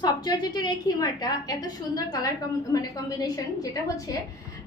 Soft জর্জেটের এই খিমারটা এত সুন্দর কালার মানে কম্বিনেশন, যেটা হচ্ছে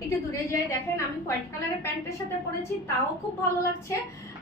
একটু দূরে যায় দেখেন আমি হোয়াইট কালারের প্যান্টের সাথে পরেছি, তাও খুব ভালো লাগছে।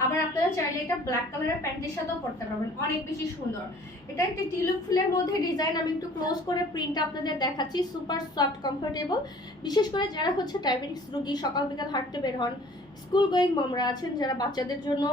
আবার আপনারা চাইলে এটা ব্ল্যাক কালারের প্যান্টের সাথেও পরতে পারবেন, অনেক বেশি সুন্দর। এটা একটা টিউলিপ ফুলের মধ্যে ডিজাইন, আমি একটু ক্লোজ করে প্রিন্টটা আপনাদের দেখাচ্ছি। সুপার সফট কমফোর্টেবল, বিশেষ করে যারা হচ্ছে ডায়াবেটিস রোগী, সকাল বিকাল হাঁটতে বের হন, স্কুল গোয়িং মমরা আছেন, যারা বাচ্চাদের জন্য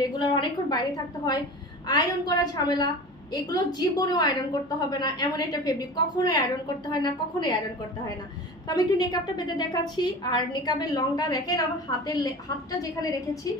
রেগুলার অনেকক্ষণ বাইরে থাকতে হয়, আয়রন করা ঝামেলা, এগুলো জীবনেও আয়রন করতে হবে না এমন একটা ফেব্রিক, কখনোই আয়রন করতে হয় না, কখনোই আয়রন করতে হয় না। তো আমি একটু নেকআপটা পেতে দেখাচ্ছি। আর নেকআপের লংটা দেখেন, আমার হাতটা যেখানে রেখেছি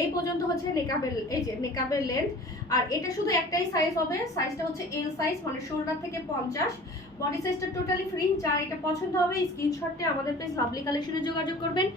এই পর্যন্ত হচ্ছে নেকআপের, এই যে নেকআপের লেন্থ। আর এটা শুধু একটাই সাইজ হবে, সাইজটা হচ্ছে এল সাইজ, মানে 16 থেকে 50। বডি সাইজটা টোটালি ফ্রি। যার এটা পছন্দ হবে স্ক্রিনশটে আমাদের পেজ লাভলি কালেকশনে যোগাযোগ করবেন।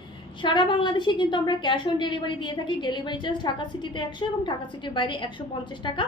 সারা বাংলাদেশে কিন্তু আমরা ক্যাশ অন ডেলিভারি দিয়ে থাকি। ডেলিভারি চার্জ ঢাকা সিটিতে 100 এবং ঢাকা সিটির বাইরে 150 টাকা।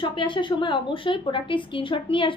শপে আসার সময় অবশ্যই প্রোডাক্টের স্ক্রিনশট নিয়ে আসবেন।